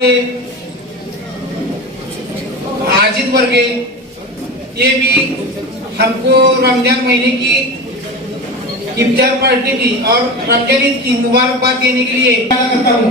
आजिद वर्गे, ये भी हमको रमजान महीने की इफ्तार पार्टी की और रमजान ईद की मुबारकबाद देने के लिए करता हूँ।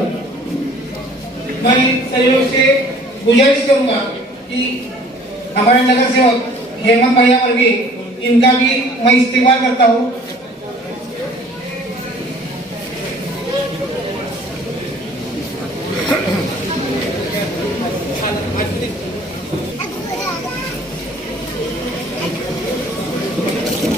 मैं सहयोग से गुजारिश करूंगा कि हमारे नगर सेवक हेमंत भैया वर्गे, इनका भी मैं इस्तेमाल करता हूँ।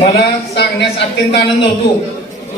मला सांगण्यास अत्यंत आनंद होतो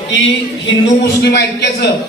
की हिंदू मुस्लिम ऐक्याचं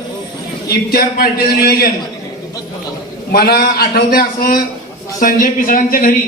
इफ्तार पार्टीचं नियोजन मला आठवते। असं संजय पिसळांच्या घरी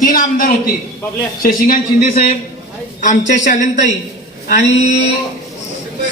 3 आमदार होते, शशिकांत शिंदे साहेब, आमच्या शालेनताई आणि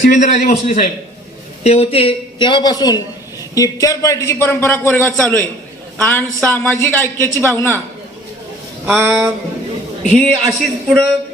शिवेंद्रराजे भोसले साहेब ते होते। तेव्हापासून इफ्तार पार्टीची परंपरा कोरेगावात चालू आहे आणि सामाजिक ऐक्याची भावना ही अशीच पुढं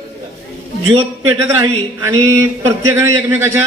ज्योत पेटत राहावी आणि प्रत्येकाने एकमेकाच्या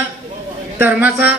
धर्माचा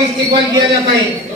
इस्तेमाल किया जाता है।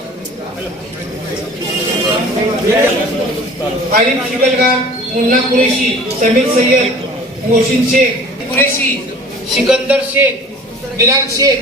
आरिफ शिकलगार, मुन्ना कुरैशी, समीर सैयद, मोहसिन शेख कुरैशी, सिकंदर शेख, बिलाल शेख,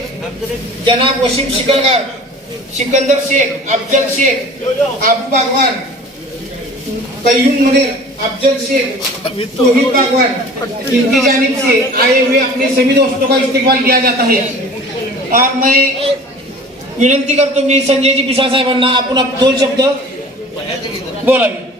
जनाब वसीम शिकलगार, सिकंदर शेख, अफजल शेख, अबू बागवान, कयूम मुनीर, अफजल शेख, तोहिद बागवान, इनकी जानिब से आए हुए अपने सभी दोस्तों का इस्तेमाल किया जाता है। और मैं विनंती करतो मी संजयजी पिसाळ साहेबांना आपण 2 शब्द बोलावे।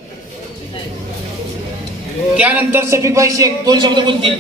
त्यानंतर सफीक भाई शेख 2 शब्द बोलतील।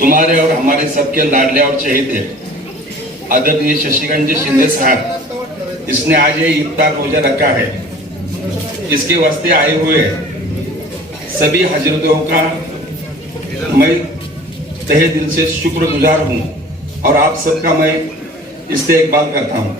तुम्हारे और हमारे सबके लाडले और चहेते आदरणीय शशिकांत जी शिंदे साहब, इसने आज ये इफ्तार रोजा रखा है। इसके वास्ते आए हुए सभी हजरतों का मैं तहे दिल से शुक्रगुजार हूँ और आप सबका मैं इस्तेकबाल करता हूँ।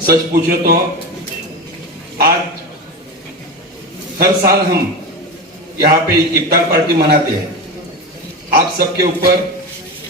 सच पूछो तो आज हर साल हम यहाँ पे इफ्तार पार्टी मनाते हैं। आप सबके ऊपर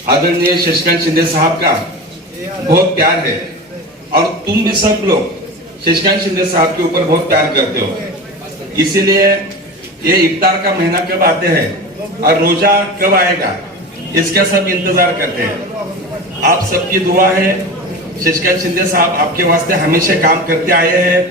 आदरणीय शशिकांत शिंदे साहब का बहुत प्यार है और तुम भी सब लोग शशिकांत शिंदे साहब के ऊपर बहुत प्यार करते हो। इसीलिए ये इफ्तार का महीना कब आते हैं और रोजा कब आएगा इसका सब इंतजार करते हैं। आप सबकी दुआ है। शशिकांत शिंदे साहब आपके वास्ते हमेशा काम करते आए हैं।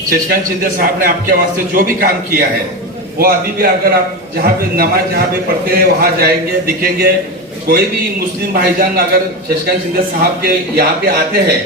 शशिकांत शिंदे साहब ने आपके वास्ते जो भी काम किया है वो अभी भी, अगर आप जहाँ पे नमाज जहाँ पे पढ़ते हैं वहां जाएंगे दिखेंगे। कोई भी मुस्लिम भाईजान अगर शशिकांत शिंदे साहब के यहाँ पे आते हैं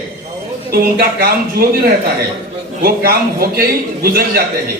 तो उनका काम जो भी रहता है वो काम होके ही गुजर जाते हैं,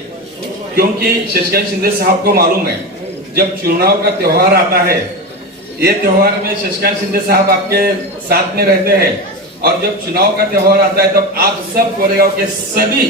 क्योंकि शशिकांत शिंदे साहब को मालूम है जब चुनाव का त्योहार आता है, ये त्योहार में शशिकांत शिंदे साहब आपके साथ में रहते हैं। और जब चुनाव का त्योहार आता है तब आप सब कोरेगांव के सभी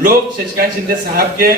लोग शशिकांत शिंदे साहब के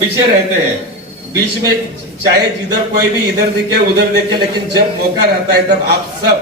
पीछे रहते हैं। बीच में चाहे जिधर कोई भी इधर दिखे उधर देखे, लेकिन जब मौका रहता है तब आप सब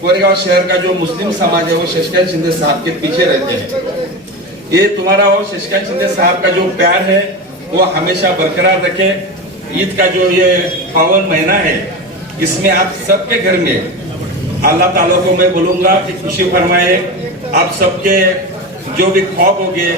कोरेगांव शहर का जो मुस्लिम समाज है वो शशिकांत शिंदे साहब के पीछे रहते हैं। ये तुम्हारा और शशिकांत शिंदे साहब का जो प्यार है वो हमेशा बरकरार रखे। ईद का जो ये पावन महीना है इसमें आप सबके घर में अल्लाह ताला को मैं बोलूंगा कि खुशी फरमाए। आप सबके जो भी ख्वाब होंगे,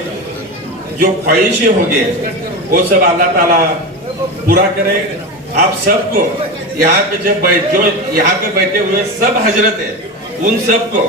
जो ख्वाहिशें होंगे, वो सब अल्लाह ताला पूरा करे। आप सबको यहाँ पे जो यहाँ पे बैठे हुए सब हजरत है, उन सबको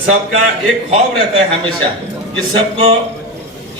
सबका एक ख्वाब रहता है हमेशा कि सबको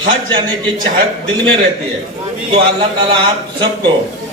हज जाने की चाहत दिल में रहती है। तो अल्लाह ताला आप सबको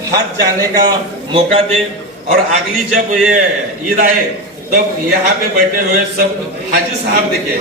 हज जाने का मौका दे और अगली जब ये ईद आए तब यहाँ पे बैठे हुए सब हाजी साहब दिखे।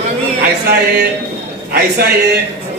ऐसा ये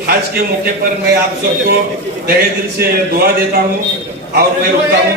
हज के मौके पर मैं आप सबको तहे दिल से दुआ देता हूँ और मैं रुकता हूँ।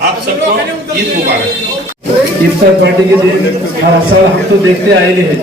आप सबको ईद मुबारक। इफ्तार पार्टी के दिन हर साल हम तो देखते आए हैं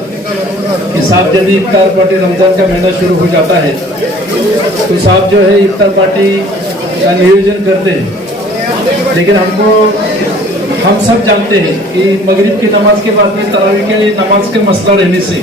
कि साहब जब इफ्तार पार्टी रमजान का महीना शुरू हो जाता है तो साहब जो है इफ्तार पार्टी का नियोजन करते हैं। लेकिन हम सब जानते हैं कि मगरिब की नमाज के बाद में तरावी के नमाज का मसला रहने से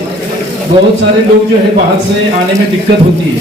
बहुत सारे लोग जो है बाहर से आने में दिक्कत होती है।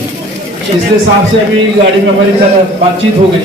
इसलिए साहब से अभी गाड़ी में हमारी बातचीत हो गई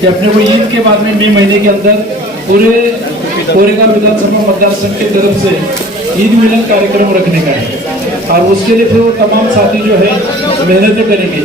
कि अपने को ईद के बाद में मई महीने के अंदर पूरे कोरेगांव विधानसभा मतदार संघ की तरफ से ईद मिलन कार्यक्रम रखने का है और उसके लिए फिर वो तमाम साथी जो है मेहनतें करेंगे।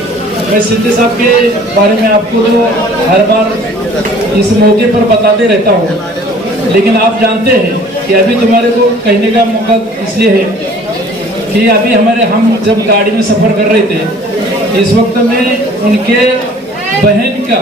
मैं सिद्धि साहब के बारे में आपको तो हर बार इस मौके पर बताते रहता हूँ, लेकिन आप जानते हैं कि अभी तुम्हारे को कहने का मौका इसलिए है कि अभी हम जब गाड़ी में सफ़र कर रहे थे, इस वक्त में उनके बहन का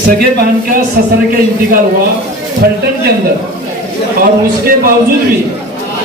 सगे बहन का ससुर का इंतकाल हुआ फलटन के अंदर, और उसके बावजूद भी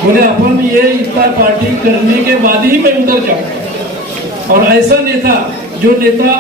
बोले अपन ये इफ्तार पार्टी करने के बाद ही मैं उधर जाऊँ। और ऐसा नेता जो नेता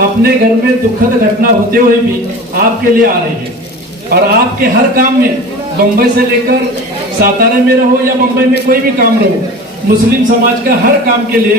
अपने घर में दुखद घटना होते हुए भी आपके लिए आ रहे हैं और आपके हर काम में, बम्बई से लेकर सातारा में रहो या बम्बई में कोई भी काम रहो, मुस्लिम समाज का हर काम के लिए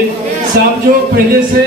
साहब जो पहले से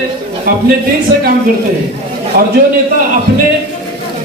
अपने दिल से काम करते हैं। और जो नेता अपने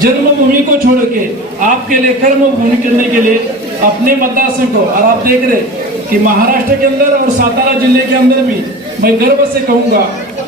जन्मभूमि को छोड़ के आपके लिए कर्मभूमि करने के लिए अपने मतदार संघ को, और आप देख रहे कि महाराष्ट्र के अंदर और सातारा जिले के अंदर भी मैं गर्व से कहूंगा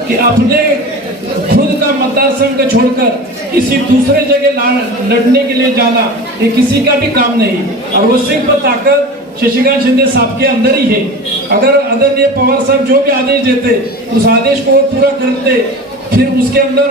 कि अपने खुद का मतदार संघ छोड़कर किसी दूसरे जगह लड़ने के लिए जाना ये किसी का भी काम नहीं, और वो सिर्फ ताकत शशिकांत शिंदे साहब के अंदर ही है। अगर आदरणीय पवार साहब जो भी आदेश देते उस आदेश को वो पूरा करते, फिर उसके अंदर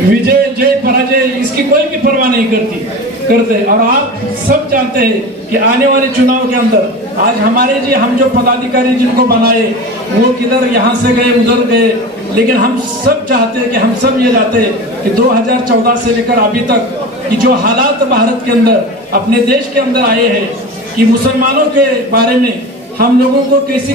विजय जय पराजय इसकी कोई भी परवाह नहीं करते। और आप सब जानते हैं कि आने वाले चुनाव के अंदर आज हमारे हम जो पदाधिकारी जिनको बनाए वो किधर यहाँ से गए उधर गए, लेकिन हम सब चाहते हैं कि हम सब ये चाहते हैं कि 2014 से लेकर अभी तक कि जो हालात भारत के अंदर अपने देश के अंदर आए हैं कि मुसलमानों के बारे में हम लोगों को कैसी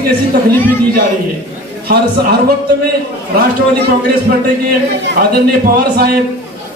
कैसी तकलीफें दी जा रही है। हर वक्त में राष्ट्रवादी कांग्रेस पार्टी के आदरणीय पवार साहेब,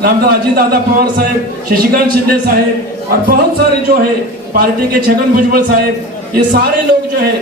नामदार अजीत दादा पवार साहेब, शशिकांत शिंदे साहेब और बहुत सारे जो है पार्टी के छगन भुजबल साहेब, ये सारे लोग जो है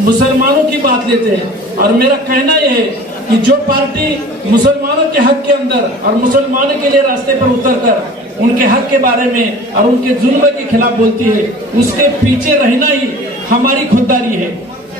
मुसलमानों की बात लेते हैं। और मेरा कहना यह है कि जो पार्टी मुसलमानों के हक के अंदर और मुसलमानों के लिए रास्ते पर उतरकर उनके हक के बारे में और उनके जुल्म के खिलाफ बोलती है, उसके पीछे रहना ही हमारी खुददारी है।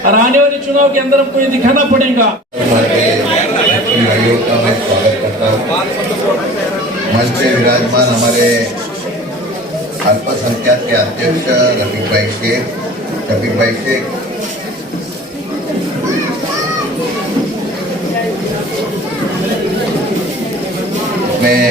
और आने वाले चुनाव के अंदर हमको ये दिखाना पड़ेगा। मैं स्वागत करता हूँ। मंच पे विराजमान हमारे अल्पसंख्यक के अध्यक्ष रफीक भाई शेख, मैं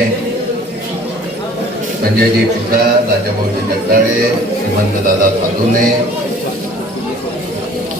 संजय जी पिता, राजाभाऊ जी जगदाळे, श्रीमंत दादा साधुने,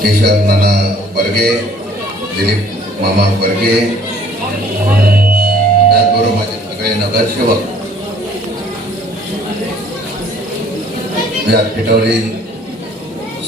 केशव नाना बर्गे, दिलीप मामा बर्गे, त्याचबरोबर माझे सगळे नगरसेवक, व्यासपीठावरील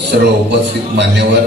सर्व उपस्थित मान्यवर,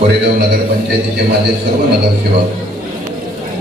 कोरेगाव नगरपंचायतीचे माझे सर्व नगरसेवक,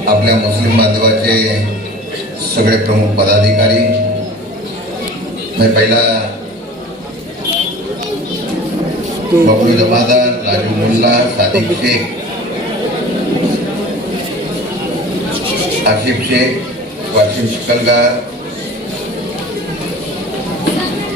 आपल्या मुस्लिम बांधवाचे सगळे प्रमुख पदाधिकारी, मैं पहिला बबलू जमादार, राजू मुल्ला, सादिक शेख, आसिफ शेख, वासिम शिकलगार,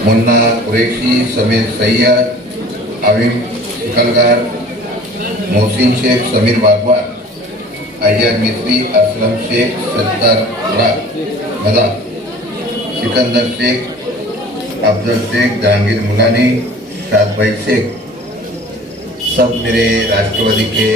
मुन्ना कुरैशी, समीर सैयद, अवीम शिकलगार, मोहसिन शेख, समीर बागवान, अय्यर मिस्त्री, असलम शेख, सत्तार मदा, सिकंदर शेख, अफजल शेख, जहांगीर मुलानी, शाद भाई शेख, सब मेरे राष्ट्रवादी के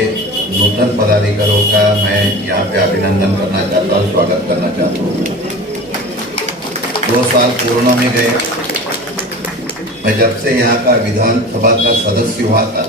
नूतन पदाधिकारियों का मैं यहाँ पे अभिनंदन करना चाहता हूँ, स्वागत करना चाहता हूँ। 2 साल कोरोना में गए। मैं जब से यहाँ का विधानसभा का सदस्य हुआ था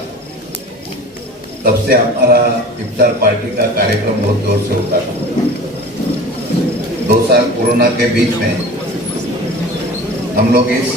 तब से हमारा इफ्तार पार्टी का कार्यक्रम बहुत जोर से होता था। 2 साल कोरोना के बीच में हम लोग इस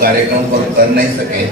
कार्यक्रम को कर नहीं सके,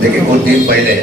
लेकिन कुछ दिन पहले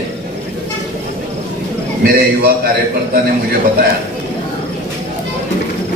मेरे युवा कार्यकर्ता ने मुझे बताया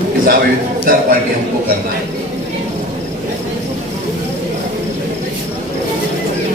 कि साहब इफ्तार पार्टी हमको करना है।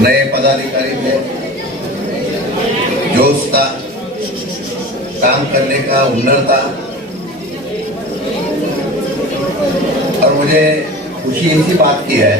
नए पदाधिकारी थे, जोश था, काम करने का हुनर था। मुझे खुशी इसी बात की है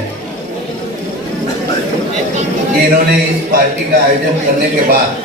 कि इन्होंने इस पार्टी का आयोजन करने के बाद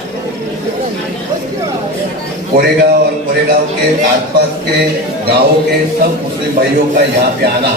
कोरेगांव और कोरेगांव के आसपास के गांवों के सब मुस्लिम भाइयों का यहाँ पे आना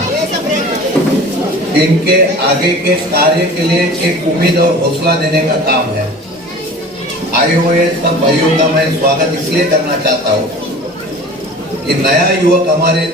इनके आगे के कार्य के लिए एक उम्मीद और हौसला देने का काम है। आए हुए सब भाइयों का मैं स्वागत इसलिए करना चाहता हूँ कि नया युवक हमारे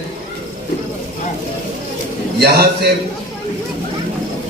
यहाँ से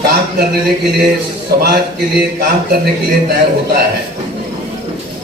काम करने के लिए, समाज के लिए काम करने के लिए तैयार होता है,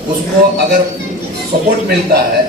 उसको अगर सपोर्ट मिलता है,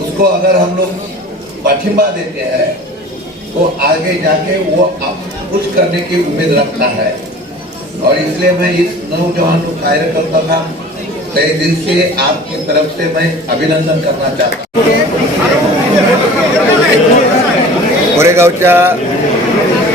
उसको अगर हम लोग पाठिंबा देते हैं तो आगे जाके वो कुछ करने की उम्मीद रखता है। और इसलिए मैं इस नौजवान कार्यकर्ता का तहे दिल से आपकी तरफ से मैं अभिनंदन करना चाहता हूँ। कोरेगावच्या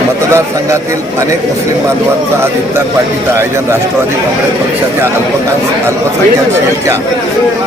मतदारसंघातील अनेक मुस्लिम बांधवांचं आज इफ्तार पार्टीचं आयोजन राष्ट्रवादी काँग्रेस पक्षाच्या अल्पसंख्याक सेलच्या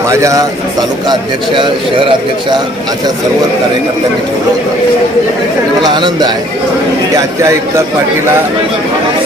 माझ्या तालुका अध्यक्ष, शहर अध्यक्ष अशा सर्व कार्यकर्त्यांनी ठेवलं होतं। मला आनंद आहे की आजच्या इफ्तार पार्टीला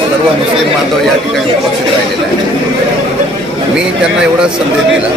सर्व मुस्लिम बांधव या ठिकाणी उपस्थित राहिलेले आहेत। मी त्यांना एवढा संदेश दिला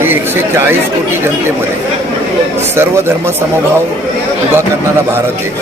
की 140 कोटी जनतेमध्ये सर्व धर्म समभाव उभा करणारा भारत देश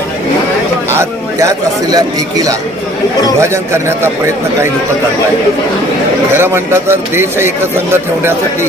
आज त्याच असलेल्या एकीला विभाजन करण्याचा प्रयत्न काही लोक करत आहेत। खरं म्हणता तर देश एकसंघ ठेवण्यासाठी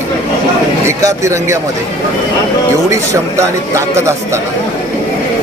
एका तिरंग्यामध्ये एवढी क्षमता आणि ताकद असताना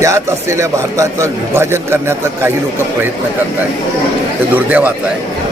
त्याच असलेल्या भारताचं विभाजन करण्याचा काही लोक प्रयत्न करत आहेत। ते दुर्दैवाचं आहे।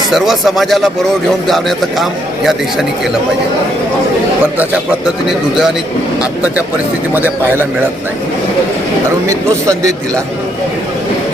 सर्व समाजाला बरोबर घेऊन जाण्याचं काम या देशाने केलं पाहिजे, पण तशा पद्धतीने दुर्दैवाने आत्ताच्या परिस्थितीमध्ये पाहायला मिळत नाही। म्हणून मी तोच संदेश दिला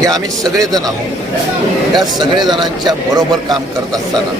की आम्ही सगळेजण आहोत, त्या सगळेजणांच्या बरोबर काम करत असताना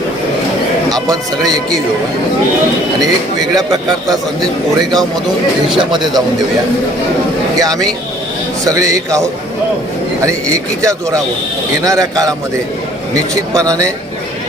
आपण सगळे एकी येऊ आणि एक वेगळ्या प्रकारचा संदेश कोरेगावमधून देशामध्ये जाऊन देऊया की आम्ही सगळे एक आहोत आणि एकीच्या जोरावर येणाऱ्या काळामध्ये निश्चितपणाने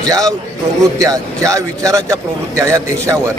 ज्या प्रवृत्त्या, ज्या विचाराच्या प्रवृत्त्या या देशावर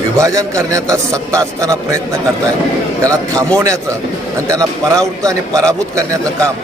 विभाजन करण्याचा सत्ता असताना प्रयत्न करतायत त्याला थांबवण्याचं आणि त्यांना परावृत्त आणि पराभूत करण्याचं काम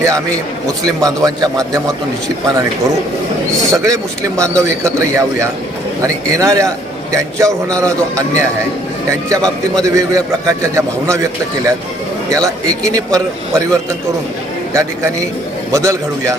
हे आम्ही मुस्लिम बांधवांच्या माध्यमातून निश्चितपणाने करू। सगळे मुस्लिम बांधव एकत्र यावूया आणि येणाऱ्या त्यांच्यावर होणारा जो अन्याय आहे त्यांच्या बाबतीमध्ये वेगवेगळ्या प्रकारच्या ज्या भावना व्यक्त केल्यात त्याला एकीने परिवर्तन करून त्या ठिकाणी बदल घडवूया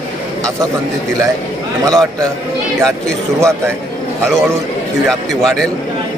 असा संदेश दिला आहे। मला वाटतं की आजची सुरुवात आहे, हळूहळू ही व्याप्ती वाढेल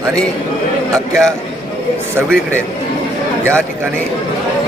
आणि अख्ख्या सगळीकडे या ठिकाणी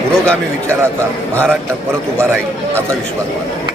पुरोगामी विचाराचा महाराष्ट्र परत उभा राहील असा विश्वास मला।